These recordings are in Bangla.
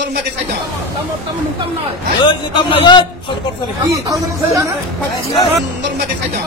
Normatif saja. Normatif saja.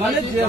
Mana dia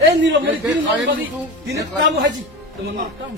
eh ni loh mari ini bagi ini kamu haji teman kamu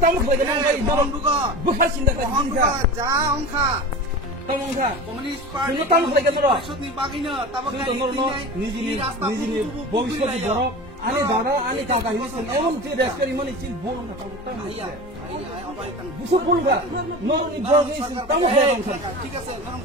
kamu bukan cinta Komunis Parti Maksudnya baginya ভবিষ্যৎ বড় আনি দাদা আনি কাকা হিসেবে এমন যে দেশকে ইমানি চিন বলুন না বুঝো বলবা নরনি বর্গে তাম হয় ঠিক আছে তাম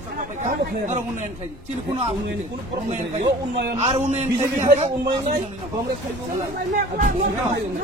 হয় আর উন্নয়ন খাই চিন কোন উন্নয়ন কোন উন্নয়ন উন্নয়ন আর উন্নয়ন বিজেপি খাই উন্নয়ন নাই কংগ্রেস খাই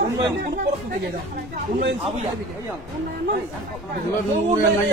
উন্নয়ন কোন পরক থেকে যায় উন্নয়ন সব যাবে উন্নয়ন নাই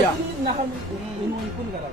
না উন্নয়ন কোন জায়গা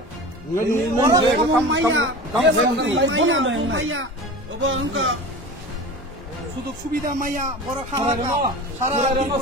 সুযোগ সুবিধা মাইয়া বড় খাওয়া সারা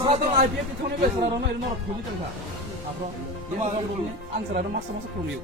সারা আইপিএফ থনে বে সারা রমা এরনো খুবই তংসা আপro ইমা বলনি আনসার আর মাস মাস খুমিও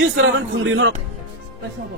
ই সারারন খুংরি নরক তাইসা তো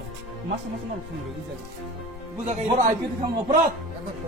মাস মাস নরক খুমিও ই জায়গা বুঝা গাই বড় আইপিএফ খাম অপরাধ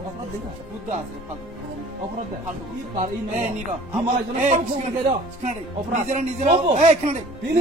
অপরাধ দেখা বুদ্ধা আছে অপরাধ ই পার ই নে নিরা আমার জন্য কম খুমি দে দাও অপরাধ নিজেরা নিজেরা এই খানে দিন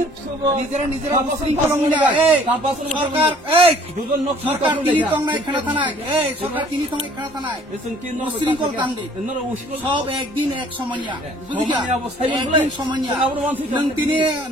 নিজেরা নিজেরা মুসলিম কলমনা এই তারপাসন সরকার এই দুজন নক সরকার তিনি তং নাই খানা থানায় এই সরকার তিনি তং খানা থানায় এসন কি মুসলিম কল কান্দে নর উশকল সব একদিন এক সময়য়া বুঝিয়া একদিন সময়য়া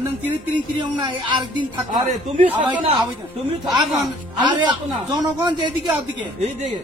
নং তিনি তিনি অং নাই আরেকদিন থাকবে আরে তুমি থাকো না তুমি থাকো না আরে জনগণ যেদিকে ওদিকে এই দিকে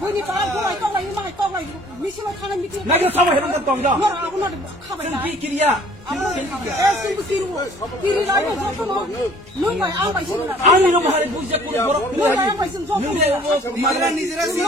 Ini para gua itu lagi mah itu lagi misi mau tangan misi. Lagi sama heran kan tong dah. Mara aku nak khabar. Sini kiri ya. Sini kiri lagi jatuh no. Lu mai apa sini? Ani no bahari buja pura borok Lu mai apa sini? Nijera nijera sih.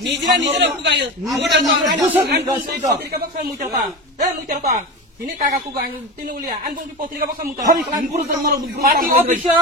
Nijera nijera bukan. Muda tak. Busuk kan busuk. Tidak bakal muncul bang. Muncul bang. Ini kakakku kan tinu liya anbung di potri ka bakal muncul.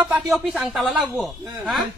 Parti office ang talala go. Ha?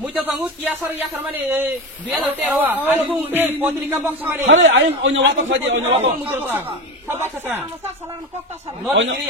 Muncul bangun kiasar ya karmane dia terwa. Anbung di potri ka bakal mane. Hare ayin onya watak fadi onya watak muncul bang. Sabak sasa.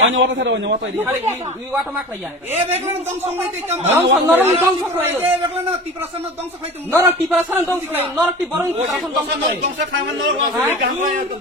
Onya watak sada onya watak di. Hare di watak mak ya. Beklan dong songai te jam. Norok dong saklai. Beklan ti prasana dong saklai tu. Norok ti prasana dong saklai. Norok ti borong dong saklai. Dong saklai man norok langsung gamraya tu.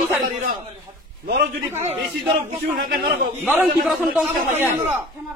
Tisari. নরক যদি বেশি নরক বুঝি থাকে নরক নরক কি প্রশ্ন তো খাই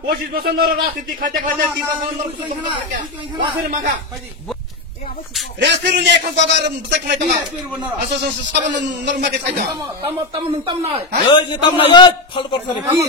25 নরক রাজনীতি খাইতে খাইতে 30 নরক সুতম থাকে ওয়াসের মাখা রেস্টুরেন্টে এখন বাগার বুঝতে খাইতে আসো সাবান নরক মাকে খাইতে তাম নাই এই যে তাম নাই ফল করছরে কি